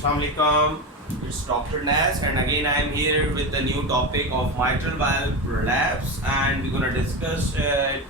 Assalamualaikum. It's Dr. Nas, and again I am here with the new topic of mitral valve prolapse, and we're gonna discuss it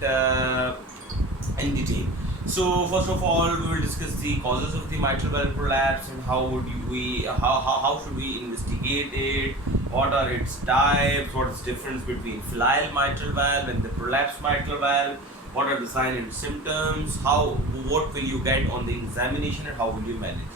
in detail. So first of all, we will discuss the causes of the mitral valve prolapse and how should we investigate it, what are its types, what is the difference between filial mitral valve and the prolapsed mitral valve, what are the signs and symptoms, what will you get on the examination, and how will you manage it.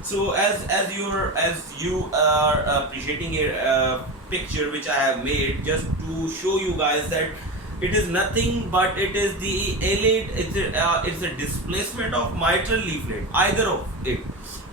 So as you are appreciating a picture which I have made just to show you guys that it is nothing but it is the elate. It's a displacement of mitral leaflet, either of it,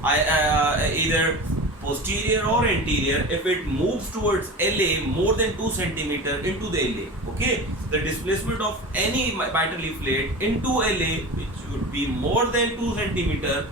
either posterior or anterior. If it moves towards LA more than 2 centimeter into the LA, okay, the displacement of any mitral leaflet into LA, which would be more than 2 centimeter,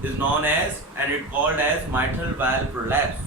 is known as, and it called as, mitral valve prolapse.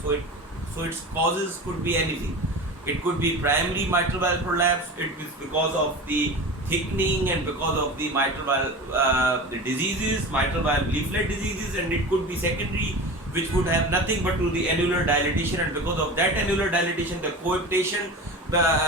So its causes could be anything. It could be primary mitral valve prolapse. It is because of the thickening and because of the mitral valve the diseases, mitral valve leaflet diseases, and it could be secondary, which would have nothing but to the annular dilatation, and because of that annular dilatation, the coaptation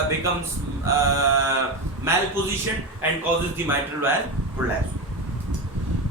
becomes malpositioned and causes the mitral valve prolapse.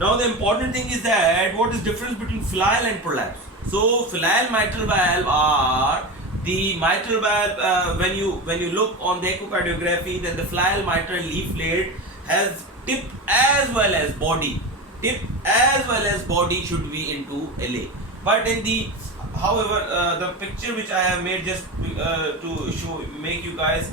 Now the important thing is that what is difference between filial and prolapse. So filial mitral valve are the mitral valve, when you look on the echocardiography, then the filial mitral leaflet has tip as well as body. Tip as well as body should be into LA. But in the, however, the picture which I have made just to make you guys,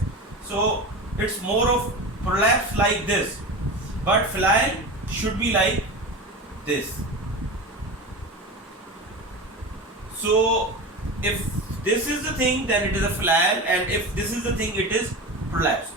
so it's more of prolapse like this, but filial should be like this. So if this is the thing, then it is a filial, and if this is the thing, it is prolapse.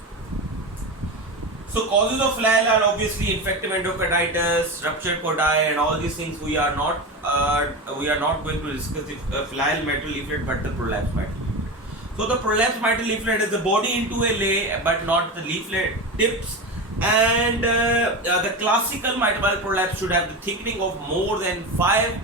So causes of filial are obviously infective endocarditis, ruptured cordae, and all these things. We are not going to discuss the filial mitral leaflet, but the prolapsed mitral leaflet. So the prolapsed mitral leaflet is the body into LA, but not the leaflet tips. And the classical mitral valve prolapse should have the thickening of more than 5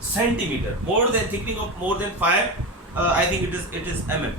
centimeter, more than thickening of more than 5. I think it is mm.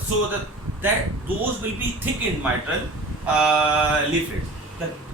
So that those will be thickened mitral leaflets.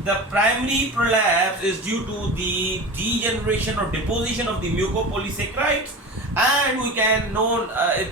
The primary prolapse is due to the degeneration or deposition of the mucopolysaccharides, and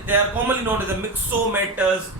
they are commonly known as the myxomatous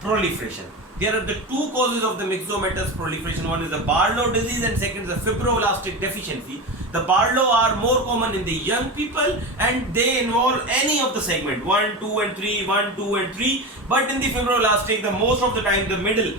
proliferation. There are the two causes of the myxomatous proliferation. One is the Barlow disease, and second is the fibroblastic deficiency. The Barlow are more common in the young people, and they involve any of the segment 1, 2 and 3, 1, 2 and 3. But in the fibroblastic, the most of the time the middle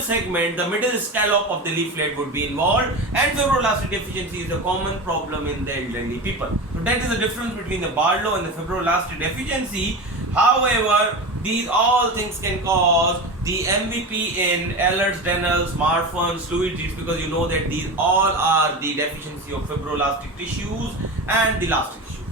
segment, the middle scallop of the leaflet would be involved, and fibroblastic deficiency is a common problem in the elderly people. So that is the difference between the Barlow and the fibroblastic deficiency. However, these all things can cause the MVP in Ehlers-Danlos, Marfan's, Lewy bodies, because you know that these all are the deficiency of fibroelastic tissues and the elastic tissues.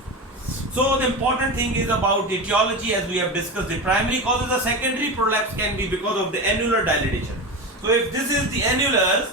So the important thing is about the etiology, as we have discussed. The primary causes, the secondary prolapse can be because of the annular dilatation. So if this is the annulus,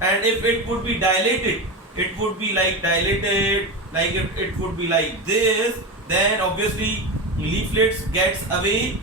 and if it would be dilated, it would be like dilated, like it would be like this, then obviously leaflets get away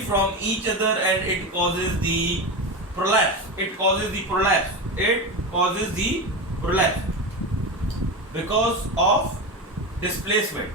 from each other, and it causes the prolapse. Because of displacement.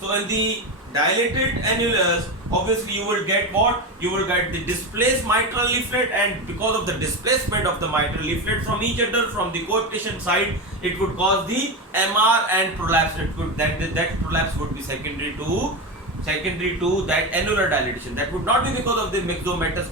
So in the dilated annulus, obviously you will get what? You will get the displaced mitral leaflet, and because of the displacement of the mitral leaflet from each other, from the coaptation side, it would cause the MR and prolapse. That prolapse would be secondary to that annular dilatation. That would not be because of the myxomatous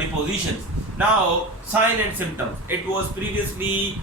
depositions. Now, sign and symptoms. It was previously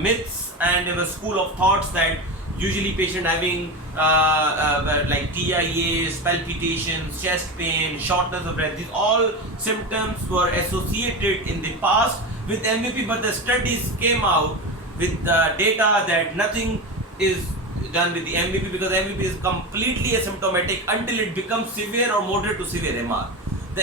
myths, and there was school of thoughts that usually patient having like TIAs, palpitations, chest pain, shortness of breath, these all symptoms were associated in the past with MVP, but the studies came out with the data that nothing is done with the MVP, because MVP is completely asymptomatic until it becomes severe or moderate to severe MR. The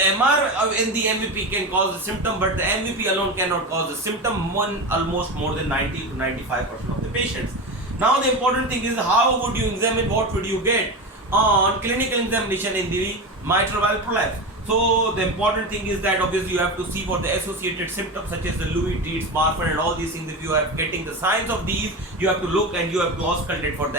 MR in the MVP can cause the symptom, but the MVP alone cannot cause the symptom in almost more than 90 to 95% of the patients. Now the important thing is how would you examine, what would you get on clinical examination in the mitral valve prolapse. So the important thing is that obviously you have to see for the associated symptoms such as the Louis, Dietz, Marfan and all these things. If you are getting the signs of these, you have to look and you have to auscultate for the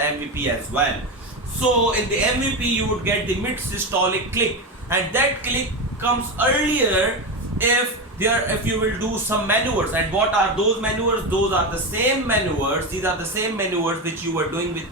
MVP as well. So in the MVP you would get the mid systolic click, and that click comes earlier if you will do some maneuvers. And what are those maneuvers? Those are the same maneuvers. These are the same maneuvers which you were doing with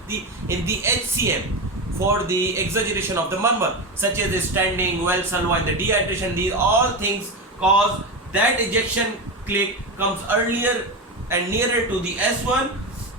in the HCM for the exaggeration of the murmur, such as the standing, Valsalva, and the dehydration. These all things cause that ejection click comes earlier and nearer to the S1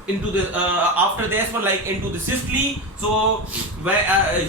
into the after the S1, like into the systole. So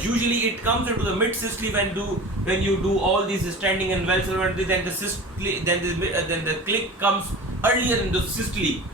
usually it comes into the mid systole when you do all these standing and Valsalva, then the systole, then the click comes earlier in the systole.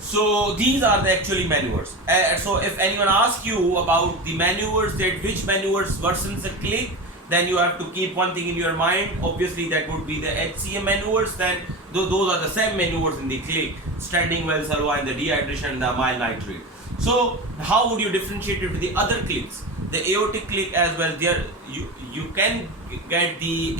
So these are the actually maneuvers. So if anyone asks you about the maneuvers, that which maneuvers worsens the click, then you have to keep one thing in your mind. Obviously that would be the HCM maneuvers. Then those are the same maneuvers in the click: standing, Valsalva, and the dehydration, and the mild nitrate. So how would you differentiate it with the other clicks? The aortic click as well. There you can get the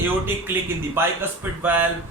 aortic click in the bicuspid valve,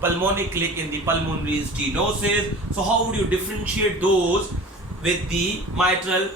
pulmonic click in the pulmonary stenosis. So how would you differentiate those with the mitral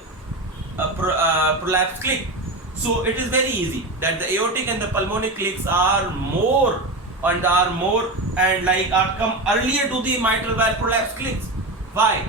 prolapse click? So it is very easy that the aortic and the pulmonic clicks are more and come earlier to the mitral valve prolapse clicks. Why?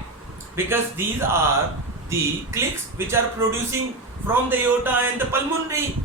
Because these are the clicks which are producing from the aorta and the pulmonary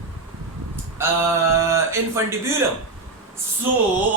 infundibulum. So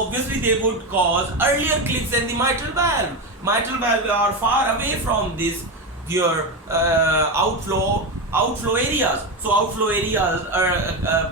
obviously they would cause earlier clicks than the mitral valve. Mitral valve are far away from this your outflow areas. So outflow areas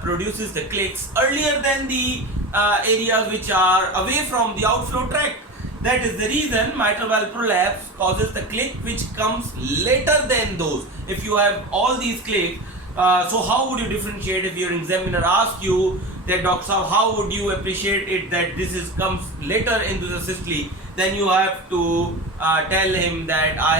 produces the clicks earlier than the areas which are away from the outflow tract. That is the reason mitral valve prolapse causes the click which comes later than those. If you have all these clicks, so how would you differentiate if your examiner asks you that, Doctor, how would you appreciate it that this comes later into the systole? Then you have to tell him that I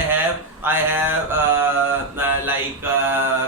have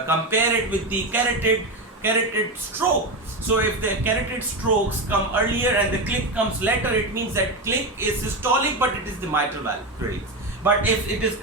compare it with the carotid stroke. So if the carotid strokes come earlier and the click comes later, it means that click is systolic, but it is the mitral valve predicts. But if it is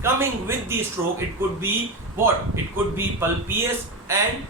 coming with the stroke, it could be what? It could be PS and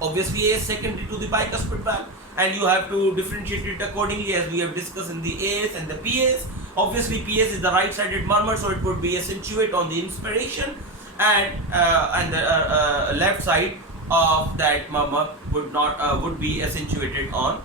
obviously AS secondary to the bicuspid valve, and you have to differentiate it accordingly as we have discussed in the AS and the PS. Obviously PS is the right-sided murmur, so it would be accentuate on the inspiration, and the left side of that murmur would be accentuated on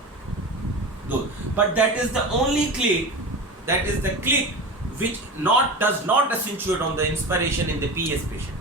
those. But that is the only click, that is the click which does not accentuate on the inspiration in the PS patient.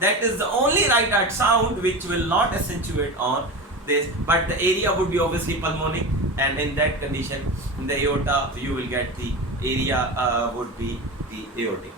That is the only right heart sound which will not accentuate on this, but the area would be obviously pulmonic, and in that condition in the aorta you will get the area would be the aortic.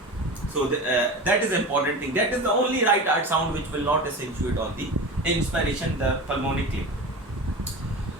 So that is the important thing. That is the only right heart sound which will not accentuate on the inspiration, the pulmonic click.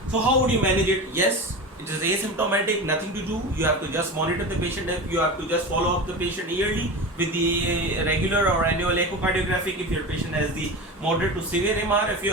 So how would you manage it? Yes, it is asymptomatic, nothing to do. You have to just monitor the patient. You have to just follow up the patient yearly with the regular or annual echocardiographic. If your patient has the moderate to severe MR, if you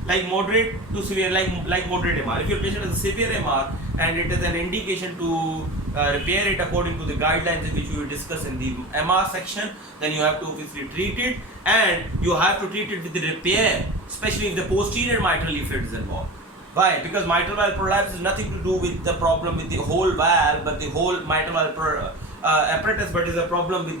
like moderate to severe, like moderate MR. If your patient has a severe MR and it is an indication to repair it according to the guidelines which we will discuss in the MR section, then you have to obviously treat it, and you have to treat it with the repair, especially if the posterior mitral leaflet is involved. Why? Because mitral valve prolapse is nothing to do with the problem with the whole valve, but the whole mitral valve apparatus, but is a problem with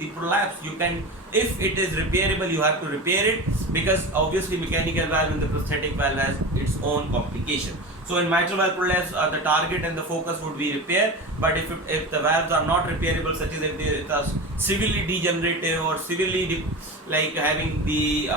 the prolapse. You can, if it is repairable, you have to repair it, because obviously mechanical valve and the prosthetic valve has its own complication. So in mitral valve prolapse, the target and the focus would be repair, but if the valves are not repairable, such as if it is severely degenerative or severely like having the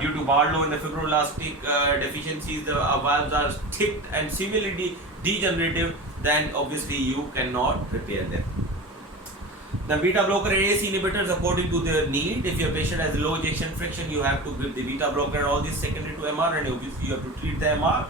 due to Barlow and the fibroelastic deficiencies, the valves are thick and severely degenerative, then obviously you cannot repair them. The beta blocker and ACE inhibitors according to their need. If your patient has low ejection fraction, you have to give the beta blocker and all these secondary to MR, and obviously you have to treat the MR.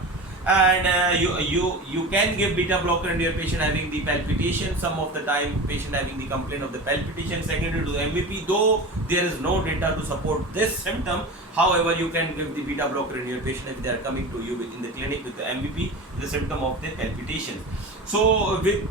And you can give beta blocker in your patient having the palpitation. Some of the time patient having the complaint of the palpitation secondary to the MVP, though there is no data to support this symptom. However, you can give the beta blocker in your patient if they are coming to you in the clinic with the MVP, the symptom of the palpitation. So with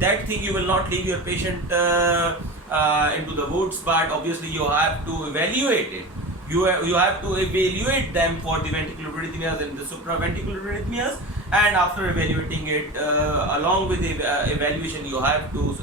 that thing, you will not leave your patient into the woods, but obviously you have to evaluate it. You have to evaluate them for the ventricular arrhythmias and the supraventricular arrhythmias, and after evaluating it, along with the evaluation, you have to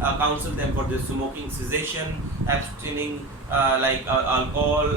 counsel them for the smoking cessation, abstaining alcohol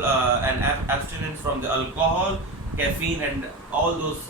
and abstinence from the alcohol, caffeine, and all those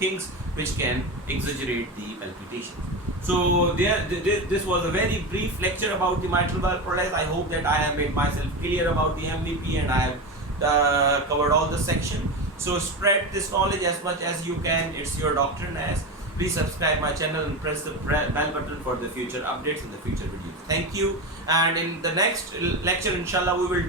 things which can exaggerate the palpitation. So this was a very brief lecture about the mitral valve prolapse. I hope that I have made myself clear about the MVP, and I have covered all the section. So spread this knowledge as much as you can. It's your Dr. Nas. Please subscribe my channel and press the bell button for the future updates in the future videos. Thank you. And in the next lecture, inshallah, we will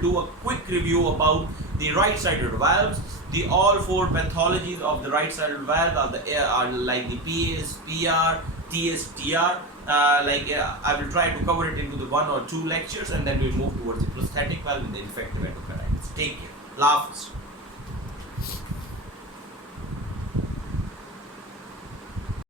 do a quick review about the right-sided valves. The all four pathologies of the right-sided valve are like the PS, PR, TS, TR. I will try to cover it into the 1 or 2 lectures, and then we'll move towards the prosthetic valve and the infective endocarditis. Take care. Love.